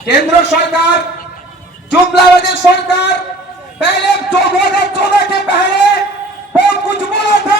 केंद्र सरकार जुमलाबाजी सरकार पहले 2014 के पहले बहुत कुछ बोला था।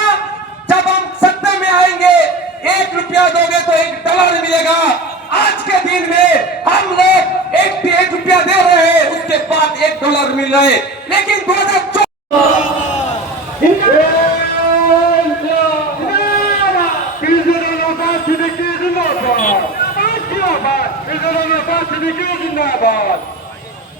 जब हम सत्ता में आएंगे 1 रुपया दोगे तो $1 मिलेगा। आज के दिन में हम लोग 1 रुपया दे रहे हैं, उसके बाद $1 मिल रहे। लेकिन 2014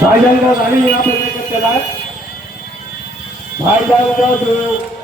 भाईजान का गाड़ी यहाँ पे लेकर चला है। भाईजान का जो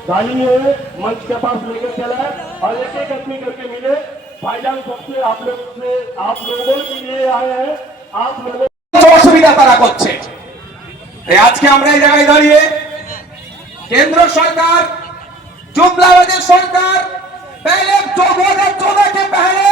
गाड़ी है मंच के पास लेकर चला है और एक एक आदमी करके मिले। भाईजान सबसे आप लोगों के लिए आए हैं। आप लोगों অসুবিধা তারা করছে। আজকে আমরা এই জায়গায় দাঁড়িয়ে केंद्र सरकार जुमलाबाजी सरकार पहले 2014 के पहले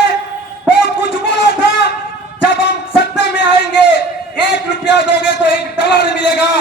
बहुत कुछ बोला था। जब हम सत्ता में आएंगे 1 रुपया दोगे तो $1 मिलेगा।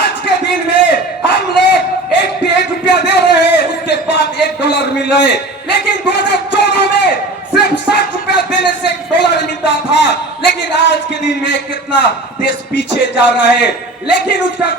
आज के दिन में हम लोग 1 रुपया दे रहे हैं, उसके बाद $1 मिल रहे। लेकिन 2014 में सिर्फ 60 रुपया देने से $1 मिलता था। लेकिन आज के दिन में कितना देश पीछे जा रहा है। लेकिन उसका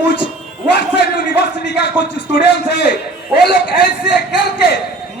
कुछ व्हाट्सएप यूनिवर्सिटी का कुछ स्टूडेंट्स है, वो लोग ऐसे करके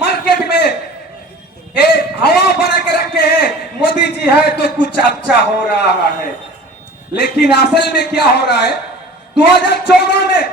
मार्केट में एक हवा बना के रखे हैं, मोदी जी है तो कुछ अच्छा हो रहा है। लेकिन असल में क्या हो रहा है, 2014 में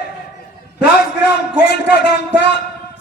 10 ग्राम गोल्ड का दाम था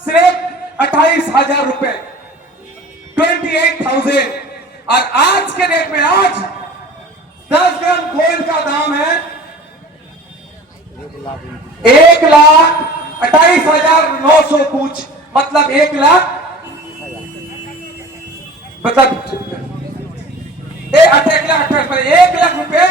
सिर्फ 28,000 रुपए, 28,000। और आज के डेट में आज 10 ग्राम गोल्ड का दाम है 1,28,900 कुछ, मतलब 1 लाख, मतलब 1 लाख रुपए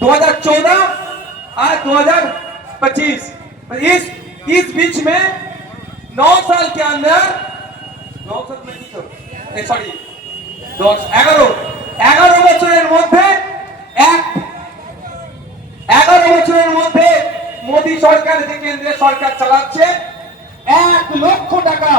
2014 और 2025। इस बीच में 9 साल के अंदर 9 साल में सॉरी 11 বছরের মধ্যে 11 বছরের মধ্যে মোদী সরকার যে কেন্দ্রীয় সরকার চালাচ্ছে 1 লক্ষ টাকা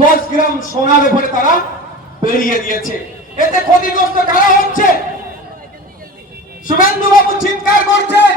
10 গ্রাম সোনার উপরে তারা বেরিয়ে দিয়েছে। এতে ক্ষতিগ্রস্ত কারা হচ্ছে? শুভেন্দু বাবু চিৎকার করছেন,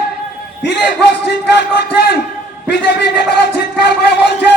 দিলীপ ঘোষ চিৎকার করছেন, বিজেপি নেতারা চিৎকার করে বলছে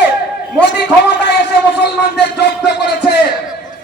মোদী ক্ষমতায় এসে মুসলমানদের জব্দ করেছে।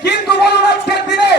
কিন্তু বলুন আজকের দিনে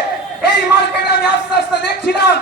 এই মার্কেটে আমি আস্তে আস্তে দেখছিলাম,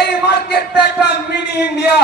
এই মার্কেটটা একটা মিনি ইন্ডিয়া।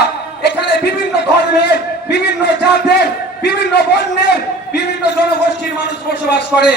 এখানে বিভিন্ন ধর্মের, বিভিন্ন জাতের, বিভিন্ন বর্ণের, বিভিন্ন জনগোষ্ঠীর মানুষ বসবাস করে।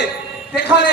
এখানে